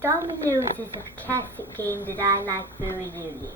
Dominoes is a classic game that I like very dearly.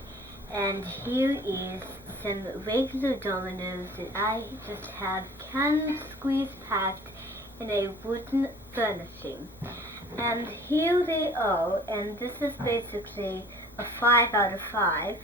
And here is some regular dominoes that I just have canned squeeze packed in a wooden furnishing. And here they are, and this is basically a 5 out of 5.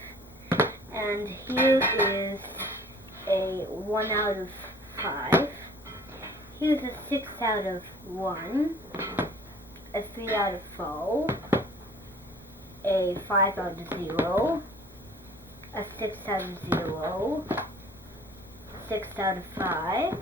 And here is a 1 out of 5. Here's a 6 out of 1. A 3 out of 4, a 5 out of 0, a 6 out of 0, 6 out of 5,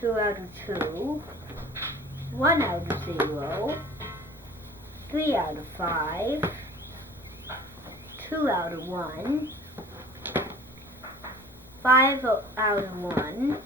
2 out of 2, 1 out of 0, 3 out of 5, 2 out of 1, 5 out of 1,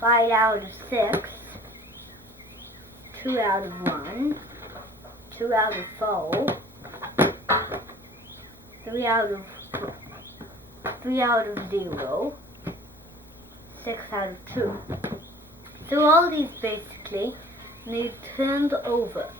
5 out of 6, 2 out of 1, 2 out of 4, 3 out of 0, 6 out of 2. So all these basically need turned over.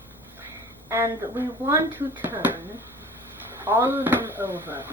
And we want to turn all of them over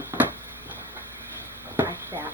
like that.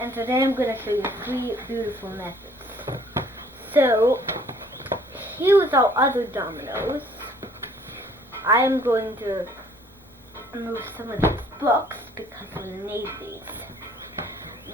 And today I'm going to show you 3 beautiful methods. So here's our other dominoes. I am going to remove some of these blocks because we'll need these.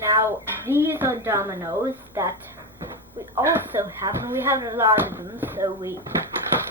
Now, these are dominoes that we also have, and we have a lot of them, so we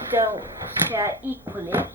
don't share equally.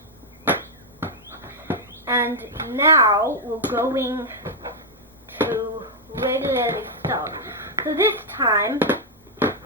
And now we're going to regularly start. So this time,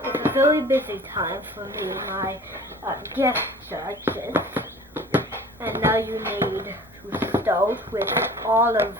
it's a very busy time for me and my guest judges. And now you need to start with all of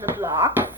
the blocks.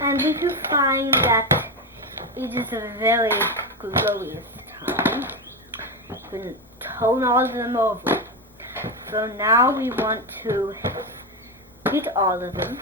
And if you find that it is a very glorious time, you can turn all of them over. So now we want to get all of them.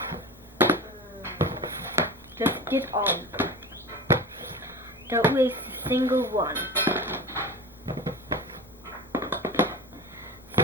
Just get all of them. Don't waste a single one.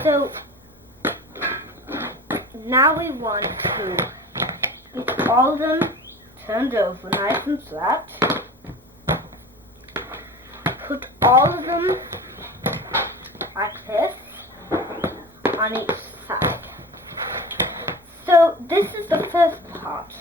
So now we want to get all of them turned over nice and flat. Put all of them like this on each side. So this is the first part.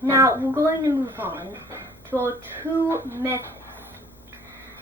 Now we're going to move on to our 2 methods.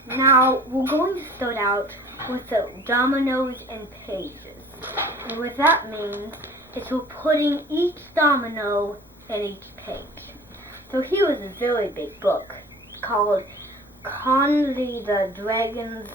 Now we're going to start out with the dominoes and pages. And what that means is we're putting each domino in each page. So here is a very big book called Conley the Dragons,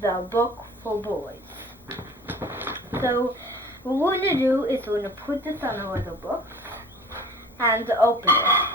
the Book for Boys. So what we're going to do is we're going to put this on our other books and open it.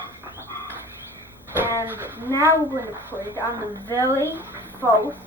And now we're going to put it on the very first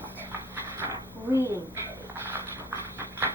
reading page.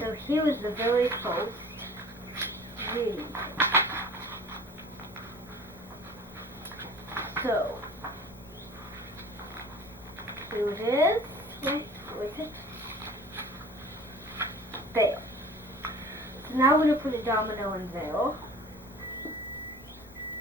So here is the very first reading page. So here it is. Wait, where's it? There. So now we're going to put a domino in there.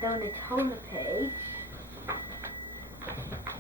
Then we're going to turn the page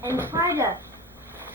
and try to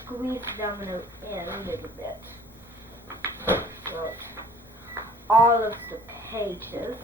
squeeze the domino in a little bit. So all of the pages.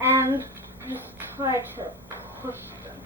And just try to push them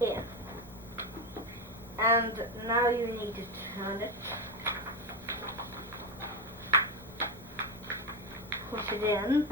in. And now you need to turn it. Push it in.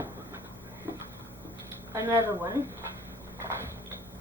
Another one.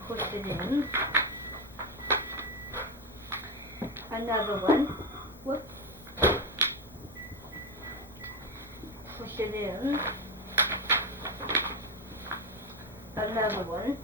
Push it in. Another one. Whoops. Push it in. Another one.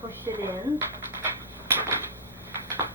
Push it in.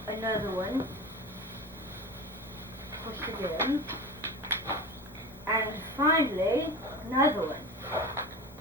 Another one. Push it in. And finally, another one.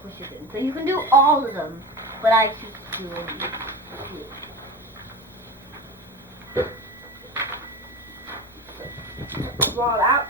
Push it in. So you can do all of them, but I choose you will use a few. Roll out.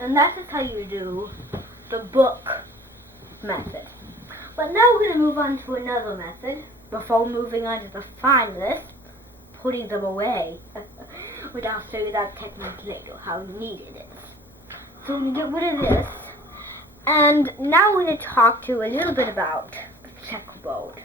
And that is how you do the book method. But now we're going to move on to another method before moving on to the fine list, putting them away, which I'll show you that technique later, how needed it is. So we're going to get rid of this, and now we're going to talk to you a little bit about the checkerboard.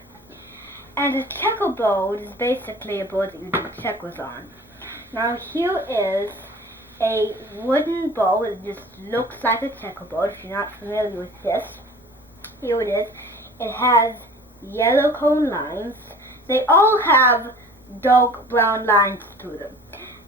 And a checkerboard is basically a board that you do checkers on. Now here is a wooden bowl that just looks like a checkerboard. If you're not familiar with this, here it is. It has yellow cone lines. They all have dark brown lines through them.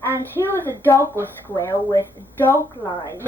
And here is a darker square with dark lines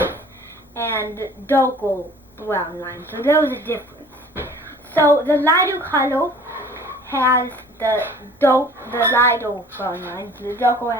and darker brown lines. So there is a difference. So the lighter color has the lighter brown lines. The darker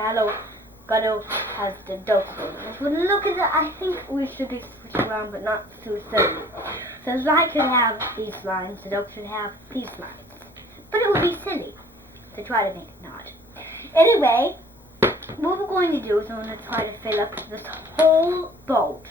color has the darker brown lines. When you look at it, I think we should be switched around, but not too silly. The light should have these lines, the dark should have these lines. But it would be silly to try to make it not. Anyway, what we're going to do is we're going to try to fill up this whole boat.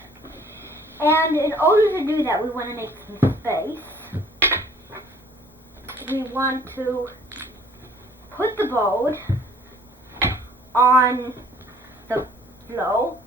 And in order to do that, we want to make some space. We want to put the boat on the floor,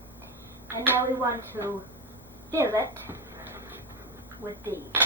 and now we want to fill it with these.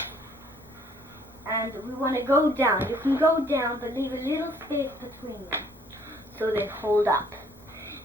And we want to go down. You can go down, but leave a little space between them so they hold up.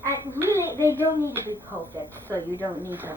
And really, they don't need to be perfect, so you don't need to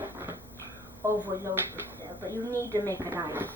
overload yourself, but you need to make a nice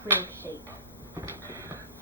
square shape.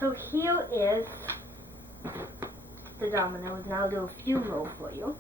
So here is the dominoes, and I'll do a few more for you,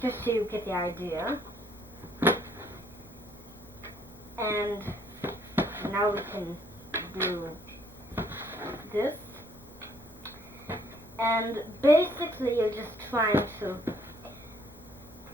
just so you get the idea. And now we can do this. And basically you're just trying to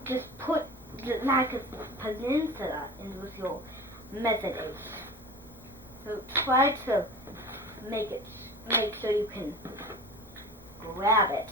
just put like a peninsula into your method H. So try to make sure you can grab it.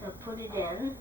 So put it in.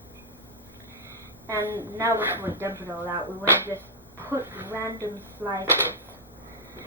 And now we're going to dump it all out. We want to just put random slices.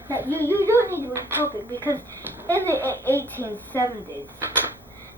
Now you don't need to be perfect, because in the 1870s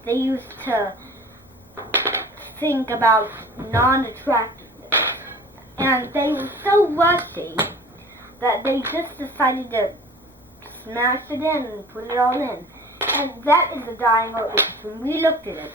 they used to think about non-attractiveness, and they were so rushy that they just decided to smash it in and put it all in. And that is a dying art, because when we looked at it,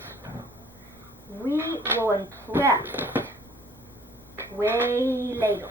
we were impressed way later.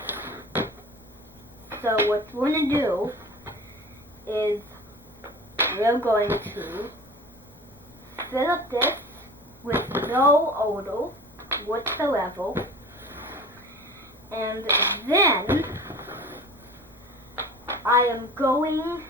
So what we're going to do is we're going to fill up this with no odor whatsoever, and then I am going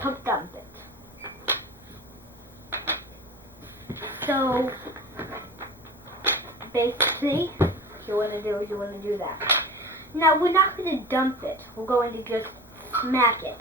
to dump it. So basically, what you want to do is you want to do that. Now we're not going to dump it. We're going to just smack it.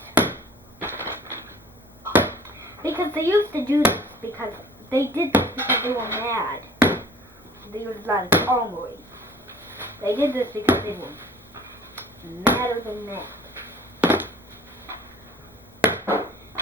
Because they used to do this because they did this because they were mad. They used like armory. They did this because they were madder than mad.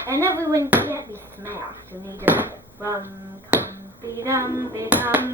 And everyone can't be smashed. You need to rum, dum,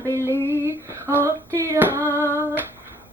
lee, up da.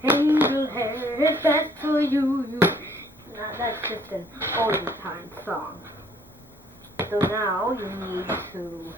Angel hair is best for you. Now that's just an olden time song. So now you need to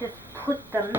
just put them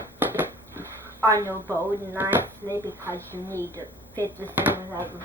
on your board nicely, because you need to fit the centers out of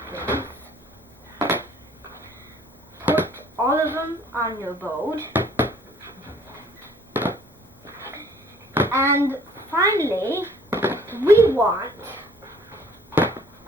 things. Put all of them on your board. And finally, we want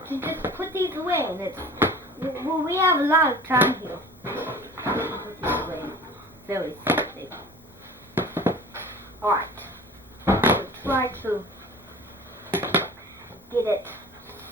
to just put these away, and we have a lot of time here. Put these away very safely. Alright, we'll try to get it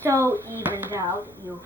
so evened out you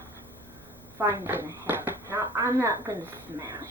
find you're going to have Now, I'm not going to smash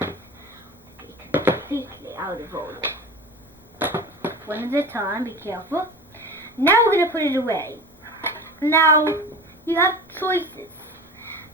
it. It's completely out of order. One at a time, be careful. Now we're going to put it away. Now, you have choices.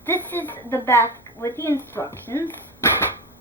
This is the back with the instructions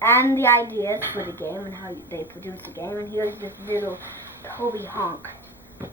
and the ideas for the game and how they produce the game. And here's this little Toby Honk.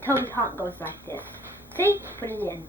Toby Honk goes like this. See? Put it in.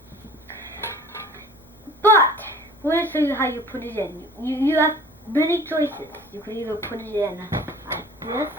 But, we're going to show you how you put it in. You have many choices. You could either put it in like this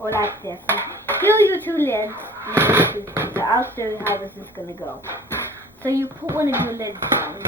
or like this. Fill your two lids. So I'll show you how this is going to go. So you put one of your lids down,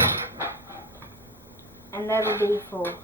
and that'll be for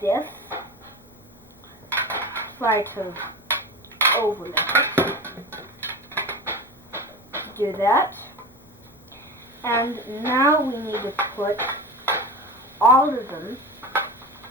this. Try to overlap it. Do that. And now we need to put all of them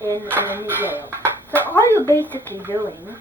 in a neat layer. So all you're basically doing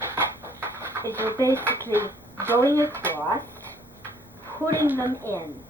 is you're basically going across, putting them in,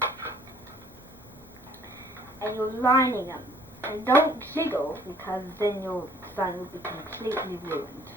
and you're lining them. And don't jiggle, because then your design will be completely ruined.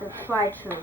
So try to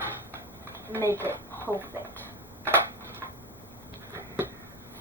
make it perfect.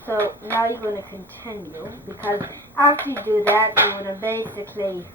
So now you're going to continue, because after you do that, you're going to basically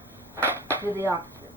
do the opposite.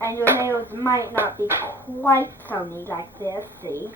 And your layers might not be quite so neat like this, see?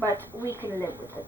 But we can live with it.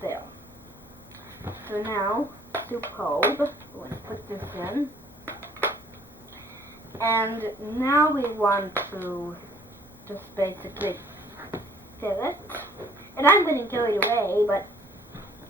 There. So now, superb. We're going to put this in. And now we want to just basically fill it. And I'm going to carry it away, but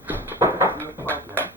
no problem.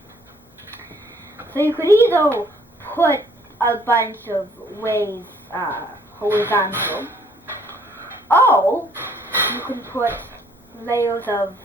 So you could either put a bunch of ways horizontal, or you can put layers of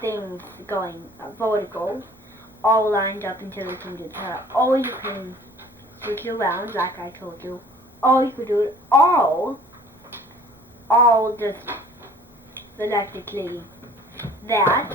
things going vertical, all lined up until you can do that. Or you can switch it around like I told you. Or you could do it all just selectedly that.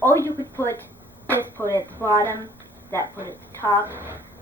Or you could put this put at the bottom, that put at the top,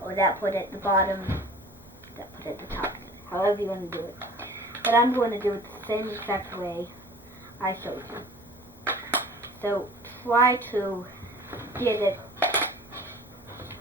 or that put at the bottom, that put at the top. However you want to do it. But I'm going to do it the same exact way I showed you. So try to get it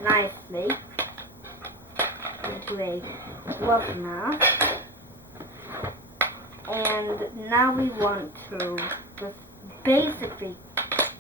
nicely into a rough mass. And now we want to just basically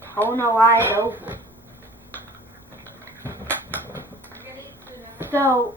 tone our eyes over. So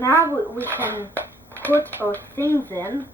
now we can put our things in,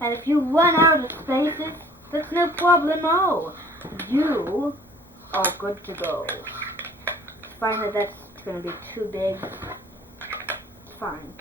and if you run out of spaces, that's no problemo. You are good to go. Find that that's going to be too big. It's fine.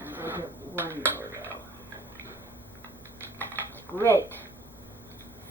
And we'll get one more row. Great.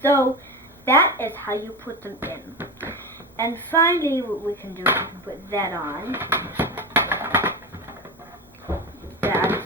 So that is how you put them in. And finally, what we can do is we can put that on. That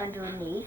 underneath.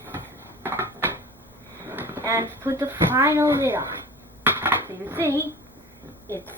And put the final lid on. So you see, it's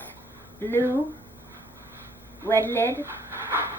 blue, red lid,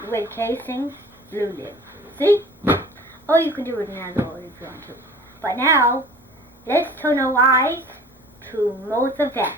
red casing, blue lid. See? Or you can do it in another order if you want to. But now, let's turn our eyes to most of that.